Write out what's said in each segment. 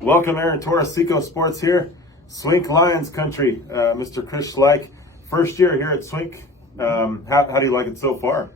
Welcome, Aaron. Torres of SECO Sports here. Swink Lions Country. Mr. Chris Schleich, first year here at Swink. How do you like it so far?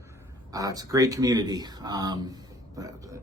It's a great community.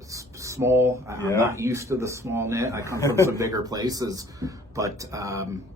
It's small. I'm not used to the small knit. I come from some bigger places, but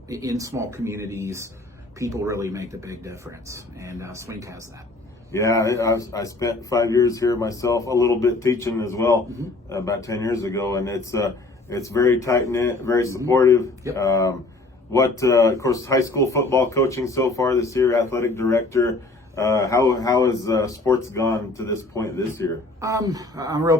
in small communities, people really make the big difference, and Swink has that. Yeah, I spent 5 years here myself, a little bit teaching as well, about 10 years ago, and it's very tight knit, very supportive. Yep. Of course, high school football coaching so far this year, athletic director. How has sports gone to this point this year? I'm real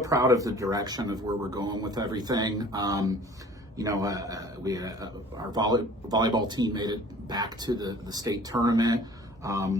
proud of the direction of where we're going with everything. We our volleyball team made it back to the state tournament.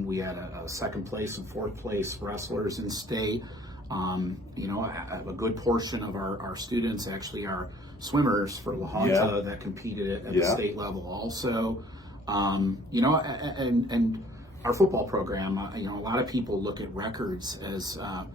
We had a second place and fourth place wrestlers in state. A good portion of our students actually are swimmers for La Junta that competed at the state level also. And our football program, a lot of people look at records as, a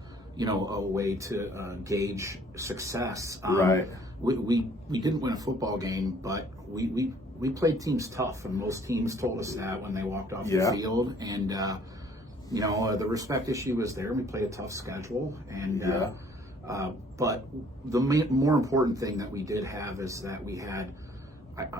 way to gauge success. Right. We didn't win a football game, but we played teams tough, and most teams told us that when they walked off the field. And the respect issue was there. We played a tough schedule, and but the more important thing that we did have is that we had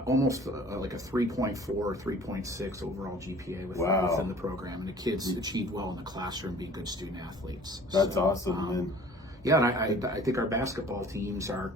almost like a 3.4 or 3.6 overall GPA within the program, and the kids achieved well in the classroom, being good student athletes. That's awesome. And I think our basketball teams are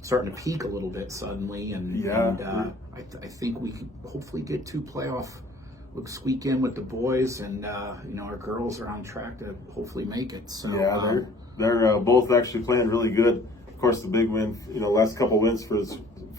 starting to peak a little bit suddenly, and I think we can hopefully get to playoff. We'll squeak in with the boys, and our girls are on track to hopefully make it. So they're both actually playing really good. Of course, the big win, last couple wins for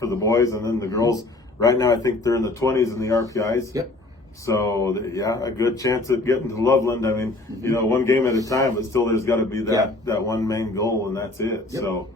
the boys, and then the girls. Right now, I think they're in the 20s in the RPIs. Yep. So a good chance at getting to Loveland. I mean, one game at a time, but still, there's got to be that one main goal, and that's it. Yep. So,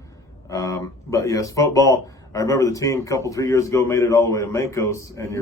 but yes, football. I remember the team 3 years ago made it all the way to Mancos, and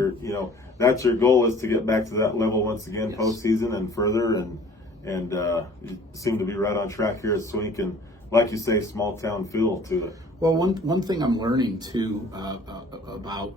that's your goal, is to get back to that level once again, postseason and further, and you seem to be right on track here at Swink, and like you say, small town feel to it. Well, one thing I'm learning too about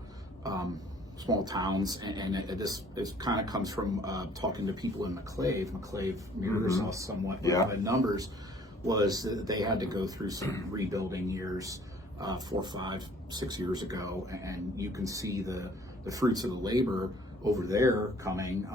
small towns, and this kind of comes from talking to people in McClave. McClave mirrors us somewhat in numbers. Was that they had to go through some rebuilding years 4, 5, 6 years ago, and you can see the fruits of the labor over there coming.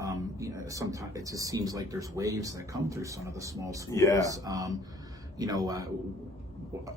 Sometimes it just seems like there's waves that come through some of the small schools.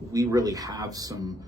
We really have some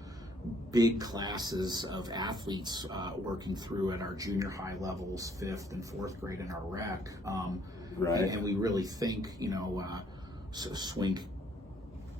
big classes of athletes working through at our junior high levels, 5th and 4th grade in our rec. And we really think, Swink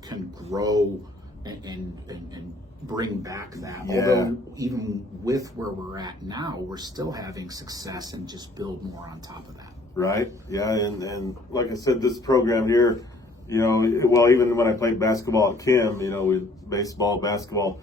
can grow and bring back that. Although even with where we're at now, we're still having success, and just build more on top of that. Right. Yeah. And like I said, this program here, even when I played basketball at Kim, with baseball, basketball,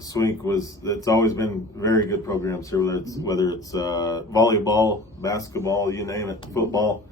Swink it's always been very good programs here, whether it's volleyball, basketball, you name it, football,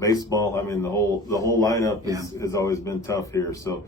baseball. I mean, the whole lineup has always been tough here. So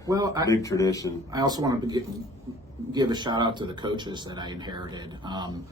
big tradition. I also wanted to give a shout out to the coaches that I inherited. I'll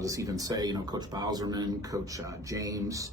just even say, Coach Bowserman, Coach James,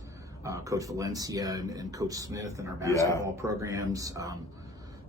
Coach Valencia, and Coach Smith in our basketball programs.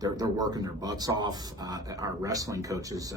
They're working their butts off. Our wrestling coaches,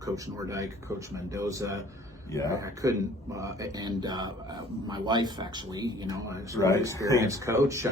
Coach Nordyke, Coach Mendoza. I couldn't, and my wife actually, is an experienced coach.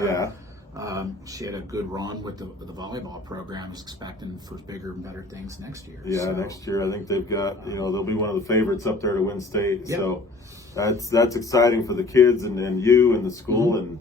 She had a good run with the volleyball program. Is expecting for bigger and better things next year. Next year I think they've got, they'll be one of the favorites up there to win state. So that's exciting for the kids and you and the school, and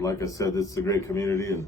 like I said, it's a great community, and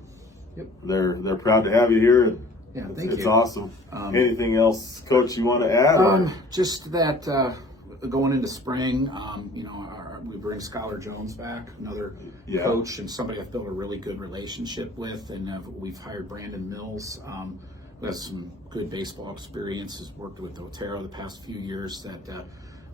they're proud to have you here. And it's awesome. Anything else, Coach, you want to add? Just that going into spring, we bring Skylar Jones back, another coach and somebody I've built a really good relationship with, and we've hired Brandon Mills, who has some good baseball experience, has worked with Otero the past few years. That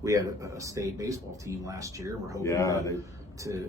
we had a state baseball team last year. We're hoping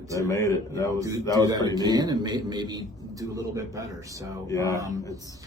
they made it. That was pretty neat, and maybe do a little bit better. So it's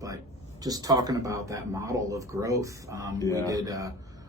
but just talking about that model of growth, we Yeah. did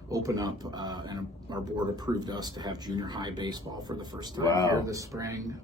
open up, and our board approved us to have junior high baseball for the first time Wow. here this spring.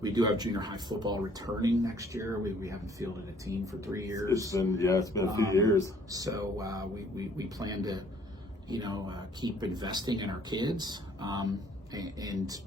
We do have junior high football returning next year. We haven't fielded a team for 3 years. It's been a few years. So we plan to, keep investing in our kids. And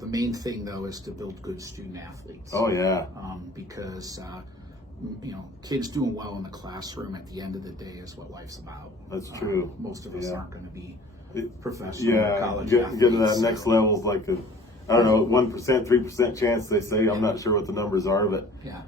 the main thing, though, is to build good student athletes. Oh yeah. Because kids doing well in the classroom at the end of the day is what life's about. That's true. Most of us Yeah. aren't going to be professional or Yeah, college get athletes. to that next level is like I don't know, 1%, 3% chance they say. I'm not sure what the numbers are, but Yeah.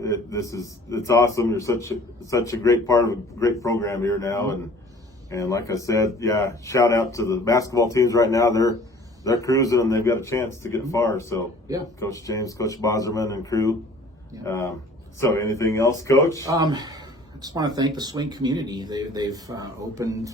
it's awesome. You're such a great part of a great program here now, and like I said, yeah, shout out to the basketball teams right now. They're cruising and they've got a chance to get far. So Yeah. Coach James, Coach Boserman, and crew. Yeah. So anything else, Coach? I just want to thank the Swink community. They've opened,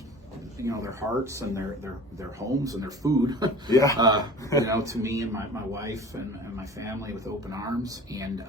their hearts and their homes and their food. Yeah. To me and my wife and my family with open arms, and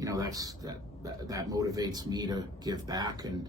that motivates me to give back and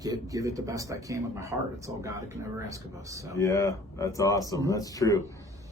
give it the best I can with my heart. It's all God can ever ask of us. So. Yeah, that's awesome. That's true.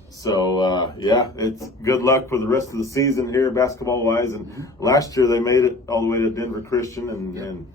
So it's good luck for the rest of the season here, basketball wise. And last year they made it all the way to Denver Christian, and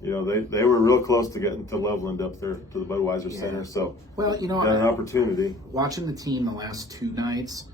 they were real close to getting to Loveland up there to the Budweiser Center. So got an opportunity. Watching the team the last 2 nights,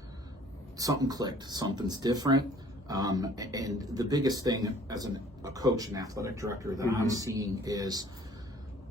something clicked. Something's different. And the biggest thing as a coach and athletic director that I'm seeing is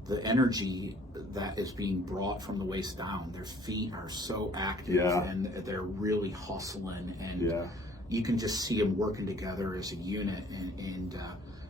the energy that is being brought from the waist down. Their feet are so active, and they're really hustling, and you can just see them working together as a unit, and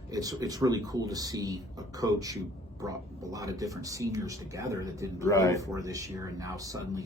it's really cool to see a coach who brought a lot of different seniors together that didn't play before this year, and now suddenly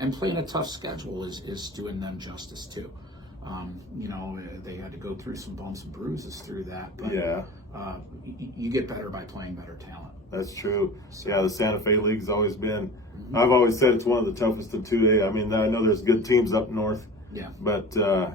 and playing a tough schedule is doing them justice too. They had to go through some bumps and bruises through that, but you get better by playing better talent. That's true. So, the Santa Fe League's always been, I've always said it's one of the toughest in 2A. I mean, I know there's good teams up north, but the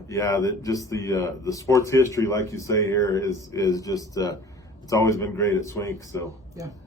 sports history, like you say here, is just it's always been great at Swink. So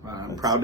I'm proud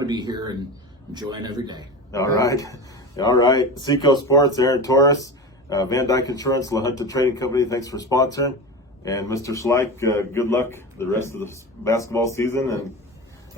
to be here and enjoying every day. All right. SECO Sports, Aaron Torres, Van Dyke Insurance, La Junta Trading Company. Thanks for sponsoring, and Mr. Schleich, good luck the rest of the basketball season and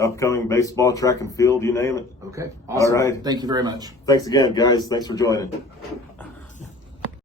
upcoming baseball, track and field, you name it. Okay. Awesome. All right. Thank you very much. Thanks again, guys. Thanks for joining.